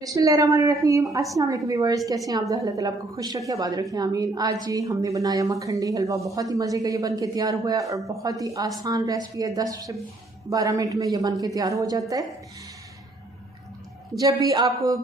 बिस्मिल्लाहिर्रहमानिर्रहीम। अस्सलाम वालेकुम व्यूअर्स, कैसे हैं आप? अल्लाह ताला आपको खुश रखे, आबाद रखे, आमीन। आज जी हमने बनाया मखनी हलवा। बहुत ही मज़े का ये बन के तैयार हुआ है और बहुत ही आसान रेसिपी है। 10 से 12 मिनट में ये बन के तैयार हो जाता है। जब भी आपको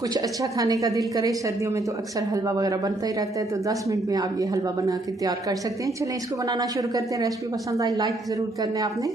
कुछ अच्छा खाने का दिल करे, सर्दियों में तो अक्सर हलवा वगैरह बनता ही रहता है, तो 10 मिनट में आप ये हलवा बना के तैयार कर सकते हैं। चलें इसको बनाना शुरू करते हैं। रेसिपी पसंद आई लाइक ज़रूर करना है आपने।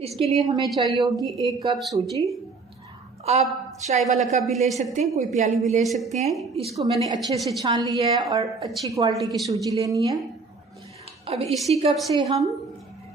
इसके लिए हमें चाहिए होगी 1 कप सूजी। आप चाय वाला कप भी ले सकते हैं, कोई प्याली भी ले सकते हैं। इसको मैंने अच्छे से छान लिया है और अच्छी क्वालिटी की सूजी लेनी है। अब इसी कप से हम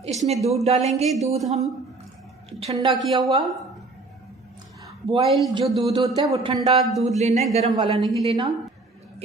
इसमें दूध डालेंगे। दूध हम ठंडा किया हुआ, बॉयल जो दूध होता है वो ठंडा दूध लेना है, गर्म वाला नहीं लेना।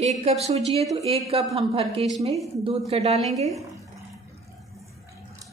1 कप सूजी है तो 1 कप हम भर के इसमें दूध का डालेंगे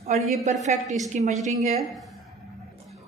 और ये परफेक्ट इसकी मेजरिंग है।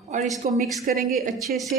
और इसको मिक्स करेंगे अच्छे से।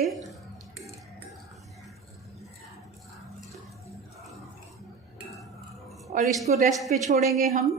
और इसको रेस्ट पे छोड़ेंगे हम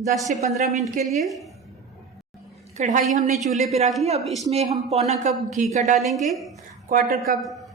10 से 15 मिनट के लिए। कढ़ाई हमने चूल्हे पे रख ली। अब इसमें हम पौना कप घी का डालेंगे, क्वार्टर कप,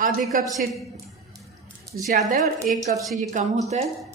आधे कप से ज़्यादा है और 1 कप से ये कम होता है।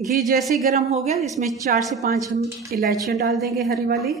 घी जैसे ही गर्म हो गया, इसमें 4 से 5 हम इलायचियाँ डाल देंगे हरी वाली।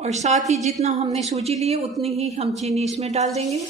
और साथ ही जितना हमने सूजी ली है उतनी ही हम चीनी इसमें डाल देंगे।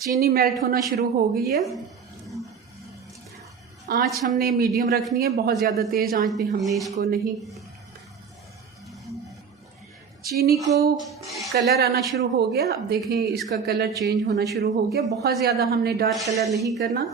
चीनी मेल्ट होना शुरू हो गई है। आंच हमने मीडियम रखनी है, बहुत ज़्यादा तेज़ आंच पे हमने इसको नहीं। चीनी को कलर आना शुरू हो गया। अब देखें इसका कलर चेंज होना शुरू हो गया। बहुत ज़्यादा हमने डार्क कलर नहीं करना,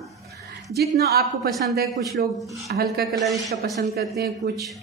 जितना आपको पसंद है। कुछ लोग हल्का कलर इसका पसंद करते हैं, कुछ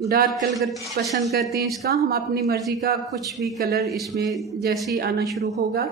डार्क कलर पसंद करते हैं इसका। हम अपनी मर्ज़ी का कुछ भी कलर इसमें जैसे ही आना शुरू होगा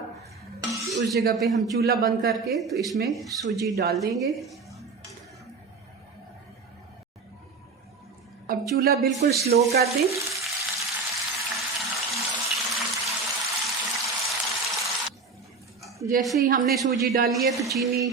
उस जगह पे हम चूल्हा बंद करके तो इसमें सूजी डाल देंगे। अब चूल्हा बिल्कुल स्लो कर दें। जैसे ही हमने सूजी डाली है तो चीनी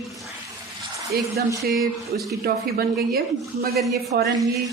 एकदम से उसकी टॉफ़ी बन गई है, मगर ये फ़ौरन ही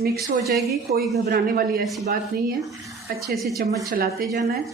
मिक्स हो जाएगी। कोई घबराने वाली ऐसी बात नहीं है। अच्छे से चम्मच चलाते जाना है।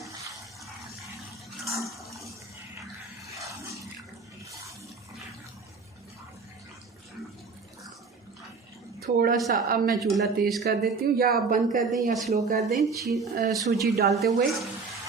थोड़ा सा अब मैं चूल्हा तेज़ कर देती हूँ, या आप बंद कर दें या स्लो कर दें सूजी डालते हुए,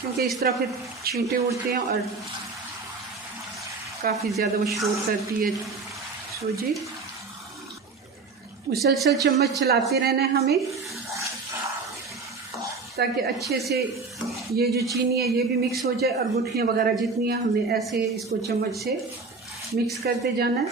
क्योंकि इस तरह फिर छींटे उड़ते हैं और काफ़ी ज़्यादा वो शोर करती है सूजी। मुसलसल चम्मच चलाते रहना है हमें, ताकि अच्छे से ये जो चीनी है ये भी मिक्स हो जाए और गुठलियाँ वगैरह जितनी है हमने ऐसे इसको चम्मच से मिक्स करते जाना है।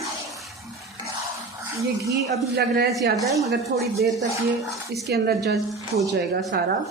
ये घी अभी लग रहा है ज़्यादा है, मगर थोड़ी देर तक ये इसके अंदर जज़्ब हो जाएगा सारा।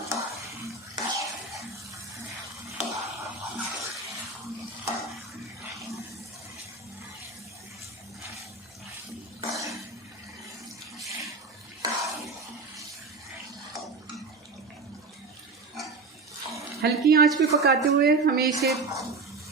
हल्की आंच पे पकाते हुए हमें इसे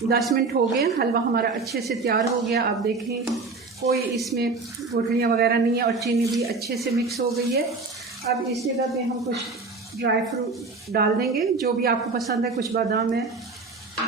10 मिनट हो गए। हलवा हमारा अच्छे से तैयार हो गया। आप देखें कोई इसमें गुठलियाँ वगैरह नहीं है और चीनी भी अच्छे से मिक्स हो गई है। अब इस जगह पे हम कुछ ड्राई फ्रूट डाल देंगे, जो भी आपको पसंद है। कुछ बादाम है,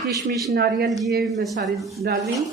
किशमिश, नारियल, ये मैं सारे डाल रही।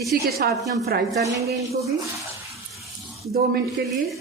इसी के साथ ही हम फ्राई कर लेंगे इनको भी 2 मिनट के लिए,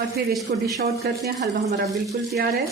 और फिर इसको डिश आउट करते हैं। हलवा हमारा बिल्कुल तैयार है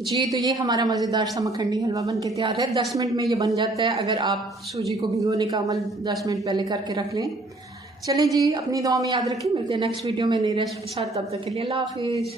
जी। तो ये हमारा मज़ेदार सा मखनी हलवा बन के तैयार है। 10 मिनट में ये बन जाता है, अगर आप सूजी को भिगोने का अमल 10 मिनट पहले करके रख लें। चलें जी, अपनी दुआ में याद रखें। मिलते हैं नेक्स्ट वीडियो में नई रेसिपी के साथ। तब तक के लिए अल्लाह हाफिज़।